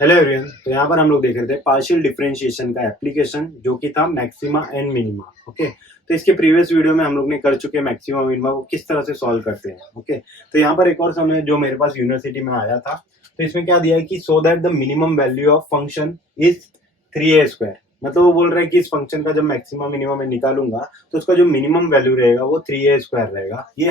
Hello everyone. तो यहाँ पर हम लोग देख रहे थे पार्शियल डिफरेंशिएशन का एप्लीकेशन जो कि था मैक्सिमा एंड मिनिमा। ओके, तो इसके प्रीवियस वीडियो में हम लोग ने कर चुके मैक्सिमा मिनिमा को किस तरह से सॉल्व करते हैं। ओके, तो यहाँ पर एक और समय जो मेरे पास यूनिवर्सिटी में आया था, तो इसमें क्या दिया है कि so that the minimum value of function is 3a²। मतलब वो बोल रहा है कि इस फंक्शन का जब मैक्सिमम मिनिमम मैं निकालूंगा तो उसका जो मिनिमम वैल्यू रहेगा वो 3a² रहेगा। ये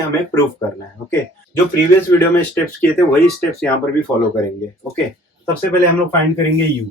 हमें प्रूफ करना है। ओके, जो प्रीवियस वीडियो में स्टेप्स किए थे वही स्टेप्स यहाँ पर भी फॉलो करेंगे। ओके, सबसे पहले हम लोग फाइंड करेंगे u,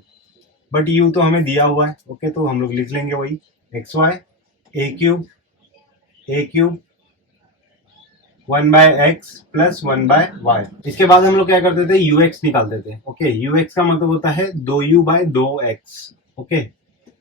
बट u तो हमें दिया हुआ है। ओके, तो हम लोग लिख लेंगे वही x Y a³ 1/x plus 1/y। इसके बाद हम लोग क्या करते थे, ux निकालते थे। ओके, ux का मतलब होता है 2u/2x। ओके,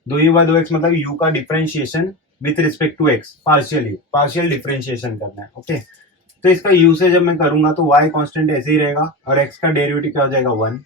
2u/2x मतलब u का differentiation with respect to x, partial differentiation करना है। ओके, तो इसका u से जब मैं करूंगा तो y कांस्टेंट ऐसे ही रहेगा और x का डेरिवेटिव क्या हो जाएगा 1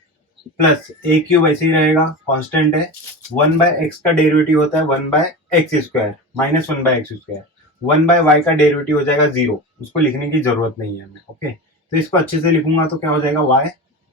प्लस a³ ऐसे ही रहेगा, कांस्टेंट है। 1/x का डेरिवेटिव होता है 1/x² माइनस 1/x²। 1/y का डेरिवेटिव हो जाएगा 0, उसको लिखने की जरूरत नहीं है हमें। ओके, तो इसको अच्छे से लिखूंगा तो क्या हो जाएगा y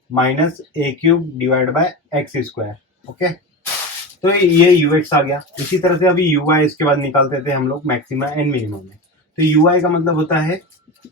minus a³ divide by x²। Okay, तो ये ux आ गया। इसी तरह से अभी ui इसके बाद निकालते थे हम लोग मैक्सिमा एंड मिनिमम में। तो ui का मतलब होता है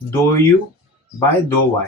2u/2y।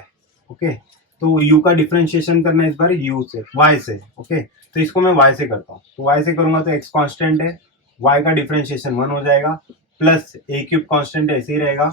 ओके, तो u का डिफरेंशिएशन करना है इस बार u से y से। ओके, तो इसको मैं y से करता हूँ, तो y से करूंगा तो x कांस्टेंट है, y का डिफरेंशिएशन 1 हो जाएगा प्लस a³ कांस्टेंट ऐसे ही रहेगा।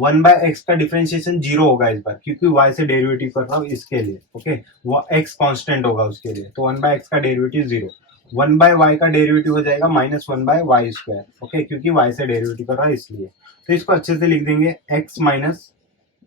1/x का डिफरेंशिएशन 0 होगा इस बार, क्योंकि y से डेरिवेटिव कर रहा हूँ इसके लिए। ओके, वो x कांस्टेंट होगा उसके लिए, तो 1/x का डेरिवेटिव 0। 1/y का डेरिवेटिव हो जाएगा माइनस 1/y²। ओके, क्योंकि y से डेरिवेटिव कर रहा है इसलिए। तो इसको अच्छे से लिख देंगे x minus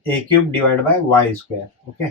a³ divide by y²। Okay,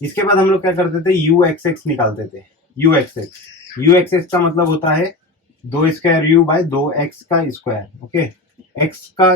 इसके बाद हम लोग क्या करते थे, uxx निकालते थे। uxx का मतलब होता है 2√u/2x का स्क्वायर। ओके, x का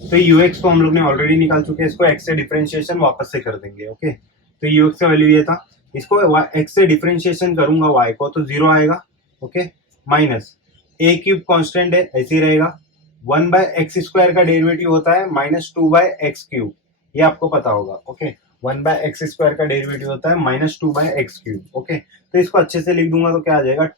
तो ux को हम लोग ने ऑलरेडी निकाल चुके हैं, इसको x से डिफरेंशिएशन वापस से कर देंगे। ओके, तो ux का वैल्यू ये था, इसको x से डिफरेंशिएशन करूंगा y को तो 0 आएगा। ओके, माइनस a³ कांस्टेंट है ऐसे ही रहेगा। 1/x² का डेरिवेटिव होता है माइनस 2/x³, ये आपको पता होगा। ओके, 1/x² का डेरिवेटिव होता है माइनस 2/x³। ओके, तो इसको अच्छे से लिख दूंगा तो क्या आ जाएगा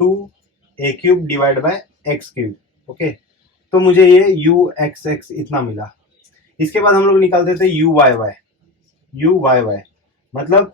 2a³ divide by x³। Okay, तो मुझे ये uxx इतना मिला। इसके बाद हम लोग निकालते थे uyy मतलब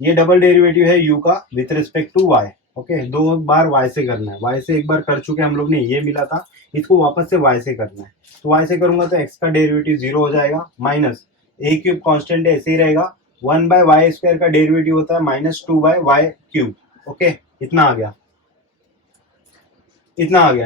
ये डबल डेरिवेटिव है u का with respect to y। Okay, 2 बार y से करना है, y से एक बार कर चुके हम लोग ने, ये मिला था, इसको वापस से y से करना है। तो y से करूंगा तो x का डेरिवेटिव 0 हो जाएगा, माइनस a³ कांस्टेंट ऐसे ही रहेगा। 1/y² का डेरिवेटिव होता है माइनस 2/y³। ओके, इतना आ गया।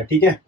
ठीक है,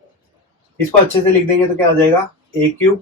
इसको अच्छे से लिख देंगे तो क्या आ जाएगा a³,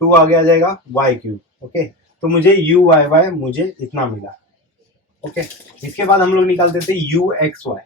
2 आगे आ जाएगा y³। ओके, तो मुझे uyy मुझे इतना मिला। ओके, इसके बाद हम लोग निकालते थे uxy।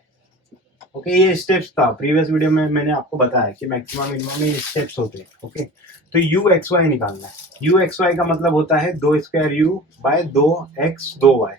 ओके, ये स्टेप्स था, प्रीवियस वीडियो में मैंने आपको बताया कि मैक्सिमम मिनिमम में ये स्टेप्स होते हैं। ओके, तो uxy निकालना है। uxy का मतलब होता है 2²u/2x2y।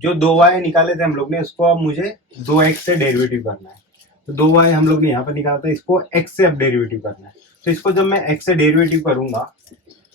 जो 2y निकाले थे हम लोग ने, उसको अब मुझे 2x से डेरिवेटिव करना है। तो 2y हम लोग ने यहाँ पर निकाला था, इसको x से अब डेरिवेटिव करना है। तो इसको जब मैं x से डेरिवेटिव करूंगा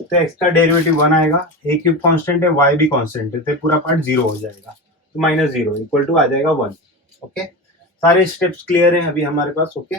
तो x का डेरिवेटिव 1 आएगा, a³ कांस्टेंट है, y भी कांस्टेंट है, तो पूरा पार्ट 0 हो जाएगा, तो -0 इक्वल टू आ जाएगा 1। ओके, सारे स्टेप्स क्लियर हैं अभी हमारे पास। ओके,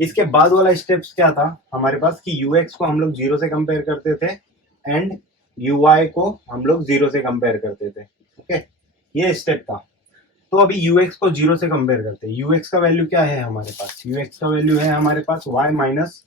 इसके बाद वाला स्टेप्स क्या था हमारे पास कि ux को हम लोग 0 से कंपेयर करते थे एंड uy को हम लोग 0 से कंपेयर करते थे। ओके, ये स्टेप था। तो अभी ux को 0 से कंपेयर करते हैं। ux का वैल्यू क्या है हमारे पास, ux का वैल्यू है हमारे पास y minus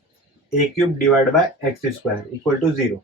a³ divide by x² equal to 0।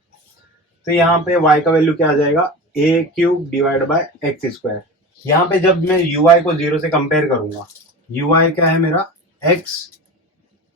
तो यहाँ पे y का वैल्यू क्या आ जाएगा, a³ डिवाइड बाय x²। यहाँ पे जब मैं ui को 0 से कंपेयर करूंगा, ui क्या है मेरा x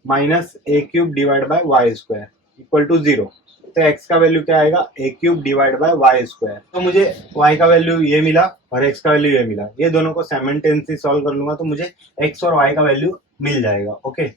minus a³ divide by y² equal to 0। तो x का वैल्यू क्या आएगा, a³ डिवाइड बाय y²। तो मुझे y का वैल्यू ये मिला और x का वैल्यू ये मिला, ये दोनों को साइमल्टेनियसली सॉल्व कर लूंगा तो मुझे x और y का वैल्यू मिल जाएगा। ओके,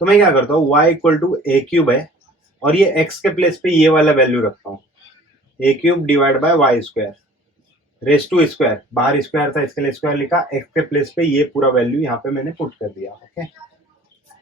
तो मैं क्या करता हूँ, y इक्वल टू a³ है और ये x के प्लेस पे ये वाला वैल्यू रखता हूँ, a³ divide by y² raise to square, बाहर स्क्वायर था इसके लिए स्क्वायर लिखा, x के प्लेस पे ये पूरा वैल्यू यहाँ पे मैंने पुट कर दिया। ओके,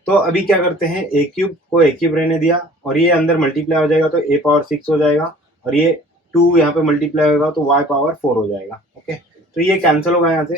तो अभी क्या करते हैं, a³ को a³ रहने दिया और ये अंदर मल्टीप्लाई हो जाएगा तो a⁴ 6 हो जाएगा और ये 2 यहाँ पे मल्टीप्लाई होगा तो y पावर 4 हो जाएगा। ओके, तो ये कैंसिल होगा, यहाँ से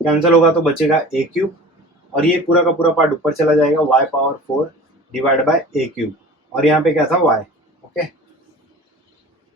कैंसिल होगा तो बचेगा a क्यूब, और ये पूरा का पूरा पार्ट ऊपर चला जाएगा, y power 4 divide by a cube, और यहाँ पे क्या था y। ओके,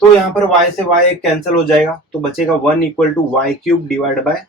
तो यहाँ पर y से y कैंसिल हो जाएगा तो बचेगा 1 equal to y cube divide by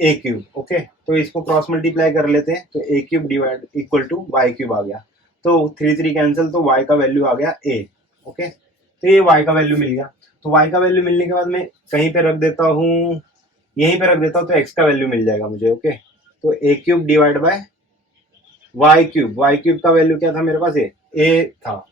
a cube. Okay, तो इसको क्रॉस मल्टीप्लाई कर लेते हैं तो a cube divide equal to y cube आ गया, तो 3 3 कैंसिल, तो y का वैल्यू आ गया a। ओके, तो ये y का वैल्यू मिल गया। तो y का वैल्यू मिलने के बाद मैं कहीं पे रख देता हूँ, यहीं पे रख देता हूँ, तो x का वैल्यू मिल जाएगा मुझे। ओके, तो a cube divide by y cube, y cube का वैल्यू क्या था मेरे पास, a था,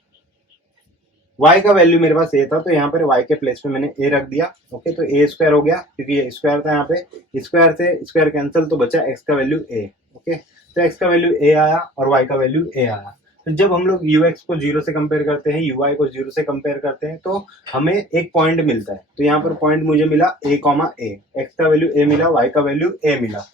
y का वैल्यू मेरे पास a था, तो यहाँ पर y के प्लेस पे मैंने a रख दिया। ओके, तो a स्क्वायर हो गया, क्योंकि ये स्क्वायर था, यहाँ पे स्क्वायर से स्क्वायर कैंसिल, तो बचा x का वैल्यू a। ओके, तो x का वैल्यू a आया और y का वैल्यू a आया। तो जब हम लोग ux को 0 से कंपेयर करते हैं, uy को 0 से कंपेयर करते हैं, तो हमें एक पॉइंट मिलता है। तो यहाँ पर पॉइंट मुझे मिला a, x का वैल्यू a मिला, y का वैल्यू a मिला,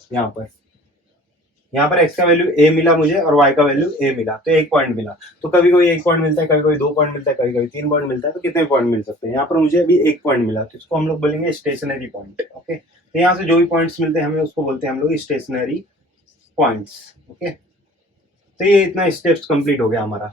यहाँ पर x का वैल्यू a मिला मुझे और y का वैल्यू a मिला, तो एक पॉइंट मिला। तो कभी कोई एक पॉइंट मिलता है, कभी कोई 2 पॉइंट मिलता है, कभी कभी 3 पॉइंट मिलता है, तो कितने पॉइंट मिल सकते हैं। यहाँ पर मुझे अभी एक पॉइंट मिला, तो इसको हम लोग बोलेंगे स्टेशनरी पॉइंट। ओके, तो यहाँ से जो भी पॉइंट्स मिलते हैं हमें उसको बोलते हैं हम लोग स्टेशनरी पॉइंट्स। ओके, तो ये इतना स्टेप्स कंप्लीट हो गया हमारा।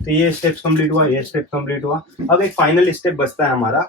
तो ये स्टेप्स कंप्लीट हुआ, ये स्टेप कंप्लीट हुआ। अब एक फाइनल स्टेप बचता है हमारा।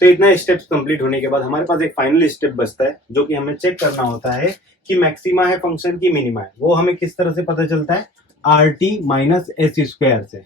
तो इतना स्टेप्स कंप्लीट होने के बाद हमारे पास एक फाइनल स्टेप बचता है, जो कि हमें चेक करना होता है कि मैक्सिमा है फंक्शन की मिनिमा है। वो हमें किस तरह से पता चलता है, R T minus S square से।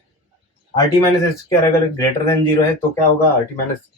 R T minus S square अगर ग्रेटर देन 0 है तो क्या होगा, R T minus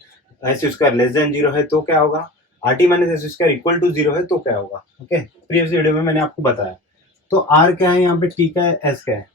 S square less than 0 है तो क्या होगा, R T minus S square equal to 0 है तो क्या होगा। ओके, प्रीवियस वीडियो में मैंने आपको बताया। तो आर क्या है, यहाँ पे टी का है, एस का है,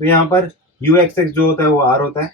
तो यहाँ पर यू एक्स एक्स जो होता है वो आर होता है,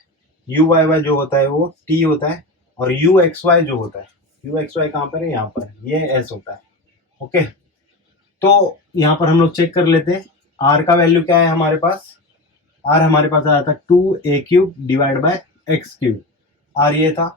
यू वाई वाई जो होता है वो टी होता है, और यू एक्स वाई जो होता है, यू एक्स वाई कहाँ पर है, यहाँ पर, ये एस होता है। ओके, तो यहाँ पर हम लोग चेक कर लेते हैं आर का वैल्यू क्या है हमारे पास। आर हमारे पास आया था 2a cube divide by x cube, आर ये था।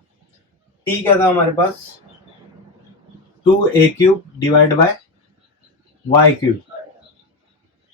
टी क्या था हमारे पास, 2a cube divide by y cube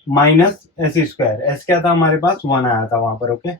minus S square, S क्या था हमारे पास, 1 आया था वहां पर। ओके,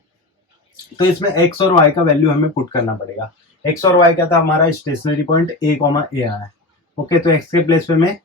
तो इसमें x और y का वैल्यू हमें पुट करना पड़ेगा। x और y क्या था हमारा, स्टेशनरी पॉइंट a, a आया है। ओके, तो x के प्लेस पे मैं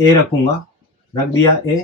a रखूंगा, रख दिया a,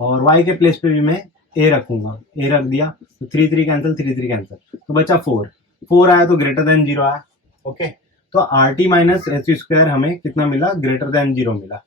और y के प्लेस पे भी मैं a रखूंगा, a रख दिया, तो 3 3 कैंसिल, 3 3 कैंसिल, तो बचा 4 आया, तो ग्रेटर देन 0 आया। ओके, तो are T minus S square हमें कितना मिला, ग्रेटर देन 0 मिला,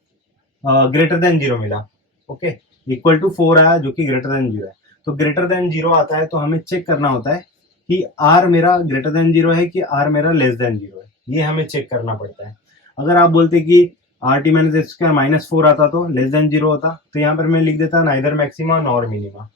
ग्रेटर देन 0 मिला। ओके, इक्वल टू 4 आया, जो कि ग्रेटर देन 0 है। तो ग्रेटर देन 0 आता है तो हमें चेक करना होता है कि आर मेरा ग्रेटर देन 0 है कि आर मेरा लेस देन 0 है, ये हमें चेक करना पड़ता है। अगर आप बोलते कि are T minus S square -4 आता तो लेस देन 0 होता, तो यहाँ पर मैं लिख देता नाइदर मैक्सिमा नॉर मिनिमा।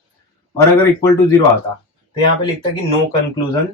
और अगर इक्वल टू 0 आता तो यहाँ पे लिखता कि नो कंक्लूजन।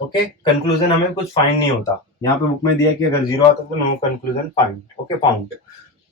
ओके, कंक्लूजन हमें कुछ फाइंड नहीं होता, यहाँ पे बुक में दिया कि अगर 0 आता तो no conclusion find. Okay, found,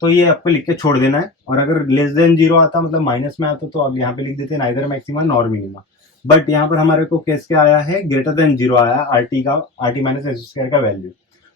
तो ये आपको लिख के छोड़ देना है। और अगर लेस देन 0 आता, मतलब माइनस में आता, तो अब यहाँ पे लिख देते हैं neither maxima nor minima. But यहाँ पर हमारे को केस क्या आया है, ग्रेटर देन 0 आया are T minus S square का वैल्यू।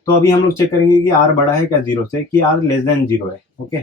तो अभी हम लोग चेक करेंगे कि आर बड़ा है क्या 0 से, कि आर लेस देन 0 है। ओके,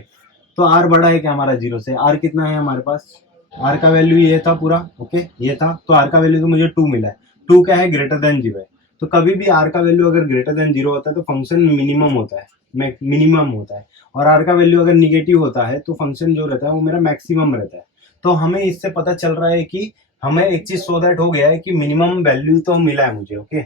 तो आर बड़ा है क्या हमारा 0 से, आर कितना है हमारे पास, आर का वैल्यू ये था पूरा। ओके, ये था, तो आर का वैल्यू तो मुझे 2 मिला है। 2 क्या है, ग्रेटर देन 0 है। तो कभी भी आर का वैल्यू अगर ग्रेटर देन 0 होता है तो फंक्शन मिनिमम होता है, मिनिमम होता है। और आर का वैल्यू अगर निगेटिव होता है तो फंक्शन जो रहता है वो मेरा मैक्सिमम रहता है। तो हमें इससे पता चल रहा है कि हमें एक चीज सो दैट हो गया है कि मिनिमम वैल्यू तो मिला है मुझे। ओके,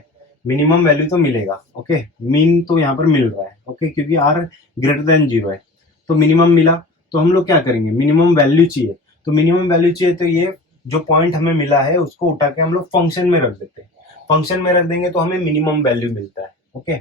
मिनिमम वैल्यू तो मिलेगा। ओके, मीन तो यहाँ पर मिल रहा है। ओके, क्योंकि आर ग्रेटर देन 0 है तो मिनिमम मिला। तो हम लोग क्या करेंगे, मिनिमम वैल्यू चाहिए, तो मिनिमम वैल्यू चाहिए तो ये जो पॉइंट हमें मिला है उसको उठा के हम लोग फंक्शन में रख देते हैं। फंक्शन में रख देंगे तो हमें मिनिमम वैल्यू मिलता है। ओके,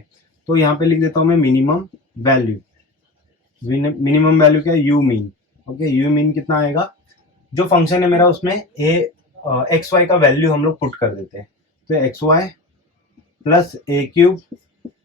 तो यहाँ पे लिख देता हूँ मैं मिनिमम वैल्यू। मिनिमम वैल्यू क्या है, you mean. Okay, you mean कितना आएगा, जो फंक्शन है मेरा उसमें एक्स वाई का वैल्यू हम लोग पुट कर देते हैं। तो एक्स वाई प्लस ए क्यूब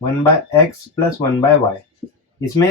1/x प्लस 1/y, इसमें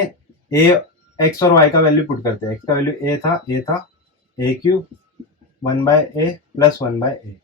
ए एक्स और वाई का वैल्यू पुट करते हैं। एक्स का वैल्यू ए था ए क्यूब 1/a प्लस 1/a,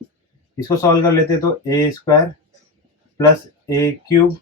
इसको सॉल्व कर लेते तो ए स्क्वायर प्लस ए क्यूब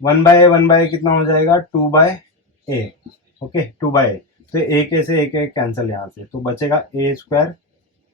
1/a कितना हो जाएगा, 2/a। ओके, 2/a, तो एक ए से एक कैंसिल यहाँ से, तो बचेगा ए स्क्वायर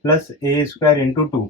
प्लस ए स्क्वायर इंटू 2,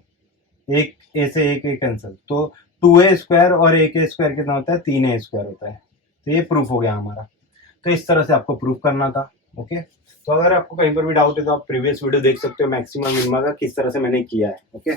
एक ए से एक कैंसिल, तो 2a² और a² कितना होता है, 3a² होता है। तो ये प्रूफ हो गया हमारा। तो इस तरह से आपको प्रूफ करना था। ओके, तो अगर आपको कहीं पर भी डाउट है तो आप प्रीवियस वीडियो देख सकते हो मैक्सिमम मिनिमम का किस तरह से मैंने किया है। ओके,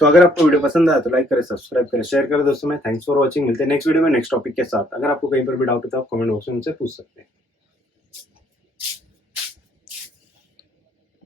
तो अगर आपको वीडियो पसंद आया तो लाइक करें, सब्सक्राइब करें, शेयर करें दोस्तों में। Thanks for watching. मिलते हैं नेक्स्ट वीडियो में नेक्स्ट टॉपिक के साथ। अगर आपको कहीं पर भी डाउट है तो आप कमेंट बॉक्स में मुझसे पूछ सकते हैं।